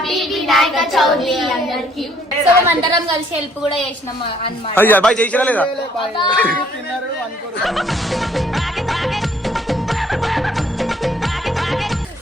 Happy Vinayaka Chavithi అందరికి. So అందరం కలిసి హెల్ప్ కూడా చేసినాం అన్నమాట.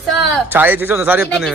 సో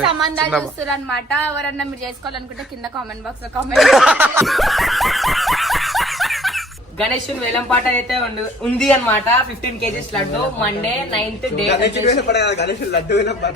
సంబంధాలు చూస్తారు అనమాట. ఎవరన్నా మీరు చేసుకోవాలనుకుంటే కింద కామెంట్ బాక్స్ లో కామెంట్. గణేష్ వేలం పాట అయితే ఉంది అన్నమాట. 15 kgs laddu. Monday 9th day Ganesh laddu వేలం పాట.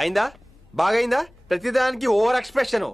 అయిందా? బాగైందా? ప్రతిదానికి ఓవర్ ఎక్స్ప్రెషన్.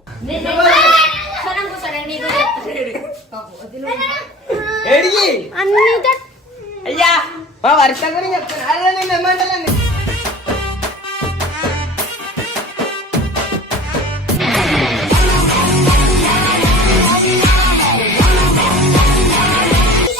అయ్యా వర్షంగా చెప్తాను.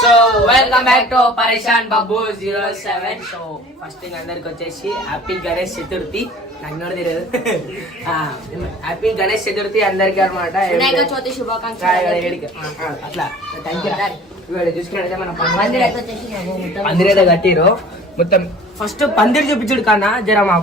సో వెల్కమ్ బ్యాక్ టు పరేషాన్ బాబు 07. సో ఫస్ట్ థింగ్ అందరికి వచ్చేసి హ్యాపీ గణేష్ చతుర్థి. నాకు కూడా తెలియదు. హ్యాపీ గణేష్ చతుర్థి అందరికి అనమాట. అట్లా థ్యాంక్ యూ. చూసుకున్నట్టయితే మన పందిరైతే కట్టిరు మొత్తం. ఫస్ట్ పందిరి చూపించుడు కన్నా జర మా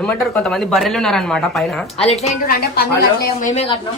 ఏమంటారు కొంతమంది బర్రెలు ఉన్నారనమాట పైన. వాళ్ళు ఎట్లా ఏంటంటే పందిరి మేమే కట్టినాం.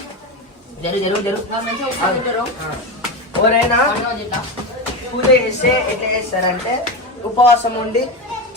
ఎవరైనా పూజ చేస్తే ఎట్లా చేస్తారంటే ఉపవాసం ఉండి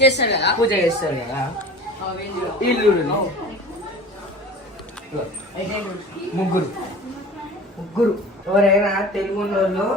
చేస్తారు కదా, పూజ చేస్తారు కదా. వీళ్ళు ముగ్గురు ఎవరైనా తెలుగు వాళ్ళు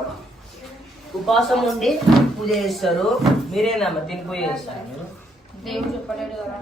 ఉపవాసం ఉండి పూజ చేస్తారు. మీరేనమ్మా దీని పూజ చేస్తారు. దేవుడు చెప్పలేడు కదా.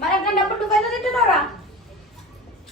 మరి అట్లాంటప్పుడు నువ్వైనా తింటున్నారా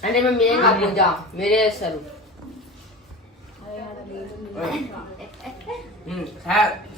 అంటే మేము మీరేం కాదు మీరే చేస్తారు.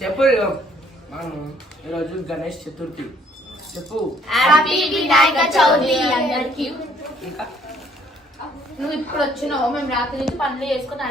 చెప్పు ఈరోజు గణేష్ చతుర్థి. చెప్పు హ్యాపీ వినాయక చవితి అందరికి. నువ్వు ఇప్పుడు వచ్చినావు, మేము రాత్రి నుంచి పనులు చేసుకుని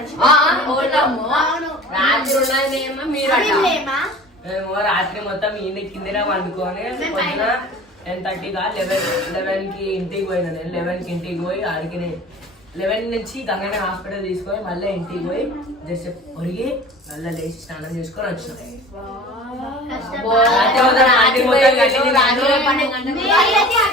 రాత్రి మొత్తం ఈయన కిందనే వండుకొని 10:30గా 11కి ఇంటికి పోయినా. నేను 11కి ఇంటికి పోయి ఆడికి 11 నుంచి గంగనే హాస్పిటల్ తీసుకొని మళ్ళీ ఇంటికి పోయి జస్ట్ ఒరిగి మళ్ళీ లేచి స్నానం చేసుకొని వచ్చిన.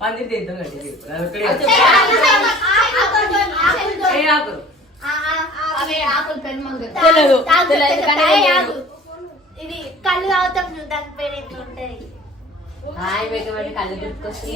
పందిరి తీర్థం కట్టి ఇది కళ్ళు తాగుతాం దాని పేరు ఎట్లా ఉంటది? కళ్ళు గుర్తుకొచ్చి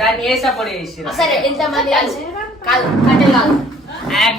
దాన్ని ఏ సపోర్ట్ చేసి సరే ఎంతమంది కాదు కట్టెలు కాదు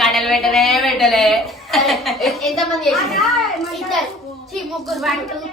కట్టెలు పెట్టలే ఎంతమంది ముగ్గురు 1 2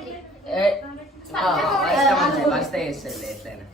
3 వస్తే చేస్తారు ఎట్లయినా.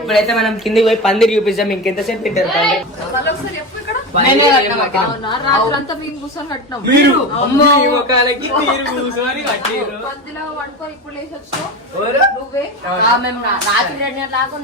ఇప్పుడైతే మనం కిందికి పోయి పందిరి చూపిస్తాం. ఇంకెంతసేపు తింటారు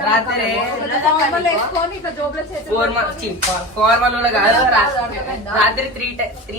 రాత్రి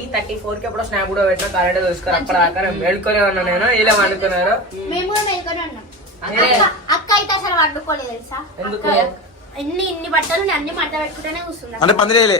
3:34కి ఎప్పుడో స్నాప్ కూడా పెట్టినా కరెంట్ చూసుకొని అప్పటిదాకా మేల్కొనే ఉన్నా నేను. ఇలా వండుకున్నారు. అక్క అయితే అసలు వండుకోలేదు తెలుసా? ఎందుకు? ఇన్ని బట్టలు అన్ని మడత పెట్టుకుంటూనే కూర్చున్నా. అంటే పందిరేలే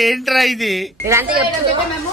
ఏంట్రా ఇది? మేము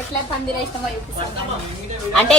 ఎట్లా పందిరి వేసినామో అంటే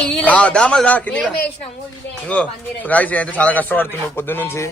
చాలా కష్టపడుతున్నావు పొద్దున్న నుంచి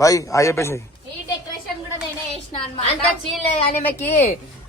బాయ్. చెప్పేసి ఈ డెకరేషన్ కూడా నేనే చేసిన అంత చీలేదు కానీ మాకి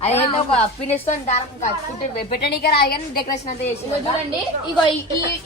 అదేంటో ఒక పినిస్తో దారం కట్టుకుంటే పెట్టడానికి రాయి కానీ డెకరేషన్ అంతా చేసి చూడండి. ఇగో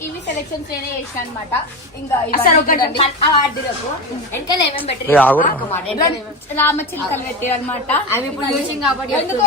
ఇవి సెలెక్షన్స్ నేనే చేసిన అనమాట. ఇంకా వెనకాల ఏమేమి పెట్టి రామ చిలుకలు పెట్టి అనమాట. అవి ఇప్పుడు చూసి కాబట్టి ఎందుకు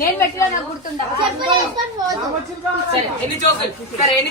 నేను పెట్టినా నాకు గుర్తుందా? ఎన్ని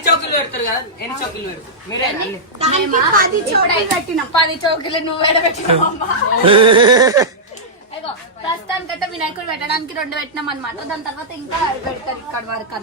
చౌకులు పెడతారు కదా? ఎన్ని చౌకులు పెడతారు? 10 చౌకీలు నువ్వు పెట్టినావమ్మా. ప్రస్తుతానికంటే వినాయకుడు పెట్టడానికి 2 పెట్టినాం అనమాట. దాని తర్వాత ఇంకా పెడతారు ఇక్కడ వరకు.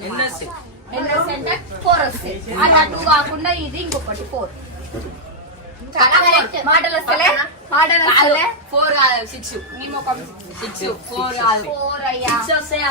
ఇన్నోసెంట్ 4 వస్తాయి. అలా 2 కాకుండా ఇది ఇంకొకటి 4. మాటలు వస్తలే 4 కాదు 6. నీ ముఖం 6 4 కాదు 4 అయ్యా 6 వస్తాయి.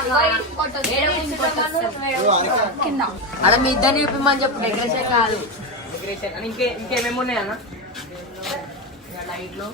కింద అలా మీ ఇద్దరిని చూపిమని చెప్పు. డెకరేషన్ కాదు, డెకరేషన్ అని ఇంకేమేమి ఉన్నాయన్న? లైట్లు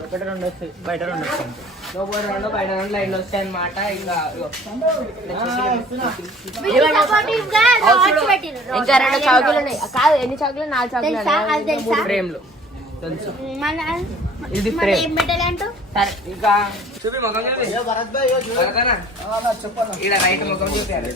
లోపల 2 వస్తాయి, బయట 2 వస్తాయి. లోపల 2 బయట 2 లైట్లు వస్తాయి అన్నమాట. ఇంకా ఇంకా 2 చౌకీలు ఉన్నాయి. కాదు ఎన్ని చౌకీలు? 4 చౌకీలు ఫ్రేమ్లు తెలుసు. ఇది ఫ్రేమ్. సరే ఇంకా చూపి ముఖం చూపి. ఇక్కడ రైట్ ముఖం చూపించాలి.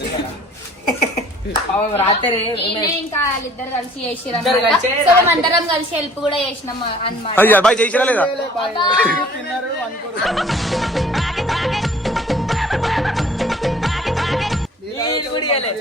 రాత్రి ఇంకా వాళ్ళిద్దరు కలిసి చేసిరు ఇద్దరు కలిసి అన్నమాట. అందరం కలిసి హెల్ప్ కూడా చేసినాం అన్నమాట. అయ్యా బాయ్ చేసిరా లేదా?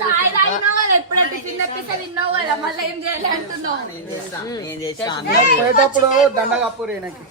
చాయ్ తాగినావు కదా, ఎప్పుడైనా టిఫిన్ తెప్పిస్తే తిన్నావు కదా, మళ్ళీ ఏం చేయాలి అంటున్నావు. పోయేటప్పుడు దండ కప్పు రేనకి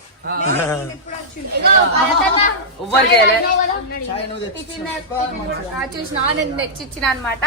చూసినా నేను తెచ్చిచ్చిన అనమాట.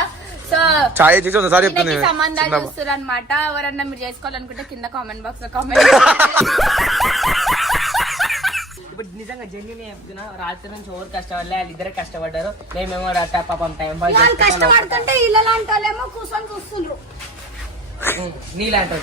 సో చాయ్ చేసి ఒకసారి చెప్తాను. సంబంధాలు చూస్తారు అనమాట. ఎవరన్నా మీరు చేసుకోవాలనుకుంటే కింద కామెంట్ బాక్స్ లో కామెంట్. ఇప్పుడు నిజంగా జెన్యున్ చెప్తున్నా, రాత్రి నుంచి ఎవరు కష్టపడలే, వాళ్ళిద్దరే కష్టపడ్డారు. మేమేమో రాత్రి పాపం టైం పాస్ కష్టపడుతుంటే ఇళ్ళ లాంటి వాళ్ళేమో కూర్చొని చూస్తుండ్రు. నీలాంటి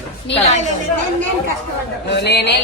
నేనే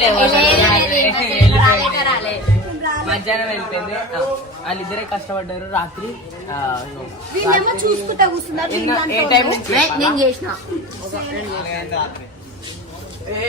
మధ్యాహ్నం వెళ్ళిపోయింది. వాళ్ళిద్దరే కష్టపడ్డారు రాత్రి. చూసుకుంటా కూర్చున్నారు. ఏ టైం నుంచి నేను చేసిన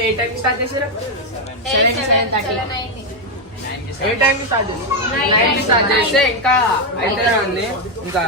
ఏ టైం స్టార్ట్ చేశారు? 7:30. ఏ టైం స్టార్ట్ చేశారు? 9 స్టార్ట్ చేస్తే ఇంకా అయితే ఉంది. ఇంకా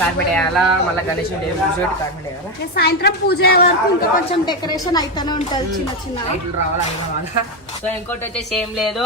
కార్పెట్ వేయాలా, మళ్ళీ గణేష్ కార్పెట్ వేయాలా, సాయంత్రం పూజ వరకు ఇంకా కొంచెం డెకరేషన్ అయితేనే ఉంటది చిన్న చిన్న లైట్లు రావాలా రావాలా. సో ఇంకోటి వచ్చేసి ఏం లేదు,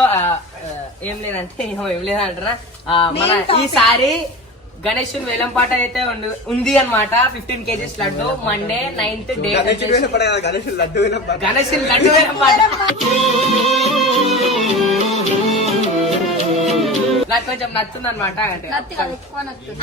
ఏం లేదంటే ఏం లేదంటారా, మన ఈసారి గణేష్ వేలంపాట అయితే ఉంది అన్నమాట. 15 kgs laddu. Monday 9th date Ganesh laddu వేలంపాట. నాకు కొంచెం నచ్చుంది అనమాట.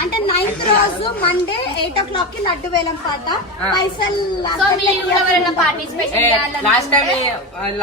అంటే 9th రోజు మండే 8 o'clock కి లడ్డు వేలం పాట. పైసలు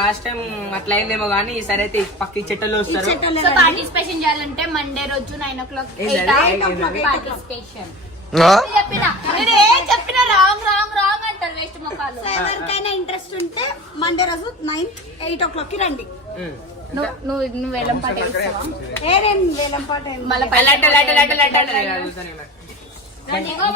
లాస్ట్ టైం అట్లా అయిందేమో కానీ ఈసారి అయితే పక్క చెట్టలు వస్తారు. పార్టిసిపేషన్ చేయాలంటే మండే రోజు 9 o'clock పార్టిసిపేషన్ చెప్పిన రాంగ్ అంటారు. వేస్ట్ మొక్కలు. ఎవరికైనా ఇంట్రెస్ట్ ఉంటే మండే రోజు 8 o'clock కి రండి. నువ్వు వేలం పాట నేను వేలం పాట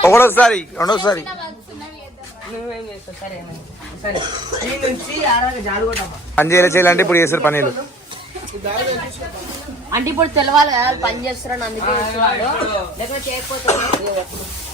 ఒకటోసారి రెండోసారి నువ్వేం చేస్తావు? సరే సరే ఈ నుంచి జాడు కొట్టమ్మా. పని చేయాలంటే ఇప్పుడు చేస్తారు పనులు. అంటే ఇప్పుడు తెలవాలి కదా పని చేస్తున్నాను, అందుకే లేకపోతే చేయకపోతే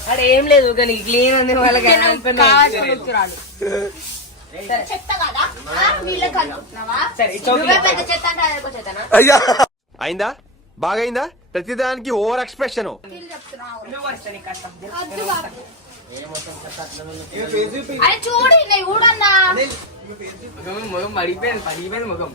అక్కడ ఏం లేదు కానీ క్లీన్ ఉంది వాళ్ళకి. చెత్త కదా వీళ్ళకి అనుకుంటున్నావా? పెద్ద చెత్త అంటే అదే చెత్తనా? అయ్యా అయిందా? బాగైందా? ప్రతిదానికి ఓవర్ ఎక్స్ప్రెషన్. అది చూడు ఊడన్నా ముఖం పడిపోయింది ముఖం.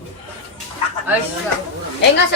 ఏం కాదు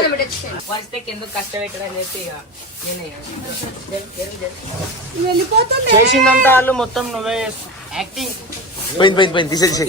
వస్తే ఎందుకు కష్టపెట్టడని చెప్పి వెళ్ళిపోతుంది. చేసిందంతా వాళ్ళు మొత్తం నువ్వే యాక్టింగ్. పోయింది తీసేసి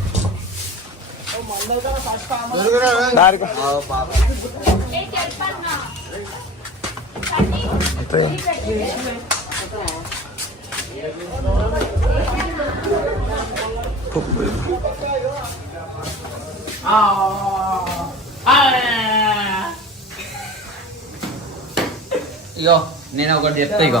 ఇగో నేను ఒకటి చెప్తా. ఇగో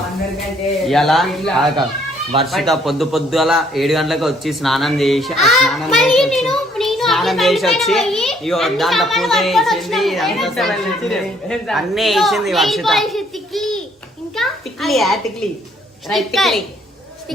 ఇలా వర్షిత పొద్దుల 7 గంటలకు వచ్చి స్నానం చేసి వచ్చి ఇగో దాంట్లో పూజ చేసింది, అన్నీ వేసింది వర్షిత.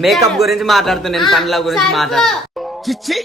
మేకప్ గురించి మాట్లాడుతున్నా, నేను పండ్ల గురించి మాట్లాడుతున్నా.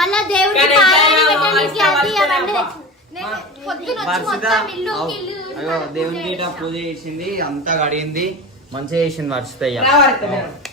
మళ్ళా దేవుడికి వర్షిత అయ్యో దేవునికి పూజ చేసింది, అంతా కడిగింది, మంచిగా చేసింది వర్షిత.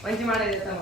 మంచి మాట చేస్తాం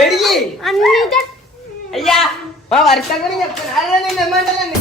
ఏడికి అన్ని అయ్యా మా వర్ష కూడా చెప్తాను. అరే నేను ఏమంటానండి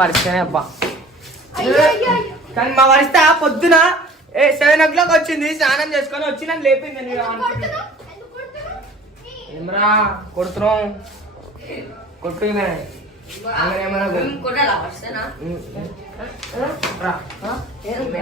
వర్షనే అబ్బా. కానీ మా వర్ష పొద్దున 7 o'clock వచ్చింది, స్నానం చేసుకొని వచ్చి నన్ను లేపింది. ఏమరా కొడుతున్నాం కొట్టు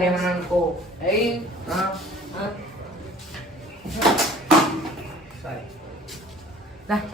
ఏమన్నా అనుకో.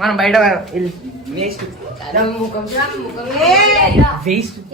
మనం బయట వేస్ట్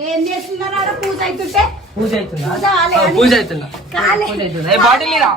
ఏం చేస్తున్నారు? పూజ అవుతుంటే పూజ అవుతుందా? కాలే. పూజ అవుతుందా? కాలే. పూజ అవుతుందా? బాటిల్ రా.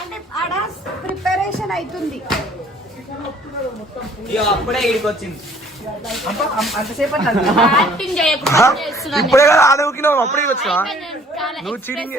అంటే ఆడ ప్రిపరేషన్ అవుతుంది. అప్పుడే ఇడికి వచ్చింది. అంతసేపు యాక్టింగ్ చేయకుండా చేస్తున్నాను. ఇప్పుడే కదా ఆడే ఊకినావు, అప్పుడే వచ్చినా చాలా నువ్వు చీటింగ్.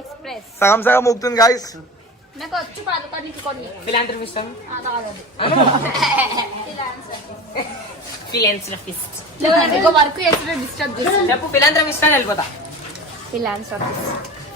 ఎక్స్ప్రెస్ సగం సగం ఊకుతుంది గాయస్. నాకు వచ్చి పదకొండుకి కొన్ని ఫిలాంథ్రఫిస్ట్ ఫిలాంథ్రఫిస్ట్ లేదంటే ఇంకో వర్క్ చేస్తుంటే డిస్టర్బ్ చేస్తాను. చెప్పు ఫిలాంథ్రఫిస్ట్ అని వెళ్ళిపోతా.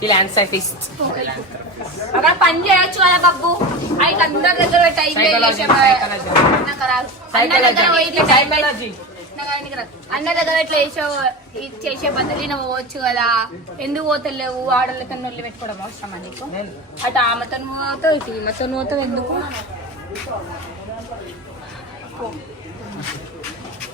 ఫిలాంథ్రఫిస్ట్ అక్కడ పని చేయొచ్చు కదా బాబు. అయితే అందరి దగ్గర టైం నాకు రాదు. అన్న దగ్గర పోయి ఇట్లా టైం నాకు ఆయనకి రాదు. అన్న దగ్గర ఇట్లా చేసే బదులు నేను పోవచ్చు కదా. ఎందుకు పోతలేవు? ఆడలతో నొల్లి పెట్టుకోవడం అవసరమా నీకు? అటు ఆమెతో పోతావు, ఇటు ఈమెతో పోతావు. ఎందుకు?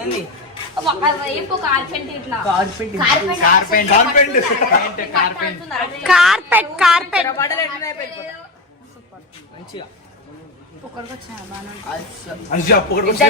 ఏంది రేపు కార్పెంట్ ఇట్లా కార్పెట్ బట్టలు ఎట్లా పెట్టుకుంటా మంచిగా.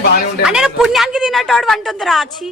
బాగానే ఉంటాయి. అంటే నువ్వు పుణ్యానికి తినటోడు అంటుంది రాచి.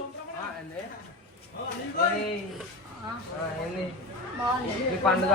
ఈ పండుగ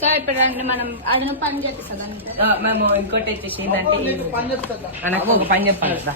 సో ఇప్పుడు మనం అదన పని చేపిస్తాం. మేము ఇంకోటి వచ్చేసి ఏంటంటే నాకు ఒక పని చెప్పాలి కదా.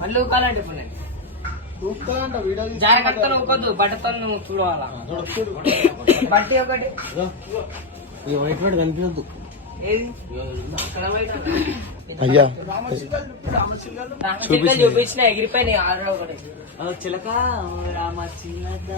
మళ్ళీ ఊకాలంటే ఇప్పుడు నేను జాగ్రత్త ఊకొద్దు, బట్టతో నువ్వు చూడాలా. బట్టి ఒకటి ఏది అయ్యా రామచిలుకలు చూపించిన ఎగిరిపోయినాయి. ఆర్డర్ ఒకటి చిలక రామ చిలక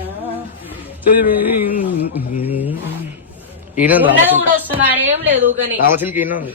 ఈయన ఉన్నది కూడా వస్తున్నాడు. ఏం లేదు కానీ రామచిలికి ఈయన ఉంది.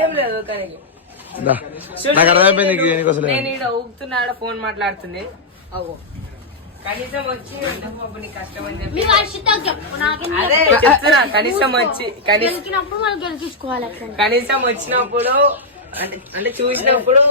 ఏం లేదు కానీ నాకు అర్థమైపోయింది నీకు అసలు. నేను ఈడ ఊపుతున్నాడు, ఫోన్ మాట్లాడుతుంది. అగో కనీసం వచ్చి బాబు నీ కష్టం అని చెప్పి అదే చెప్తున్నా. కనీసం వచ్చి కనీసం వచ్చినప్పుడు అంటే చూసినప్పుడు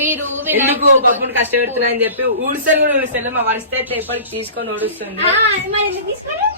మీరు ఎందుకు పప్పుని కష్టపెడుతున్నా అని చెప్పి ఊడుస్తాను కూడా ఊడుస్తాను. మా వరిస్తే అయితే ఎప్పటికి తీసుకొని ఊడుస్తుంది.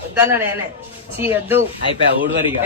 వద్దన్నా నేనే చీయద్దు అయిపోయా ఊడువరిగా.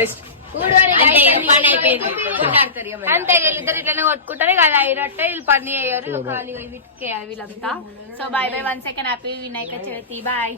అంతే వీళ్ళిద్దరు ఇట్లనే కొట్టుకుంటారు కదా. అయినట్టే వీళ్ళు పని చేయరు, ఖాళీగా వీటికి వీళ్ళంతా. So bye bye. 1 second happy Vinayaka Chavithi. Bye.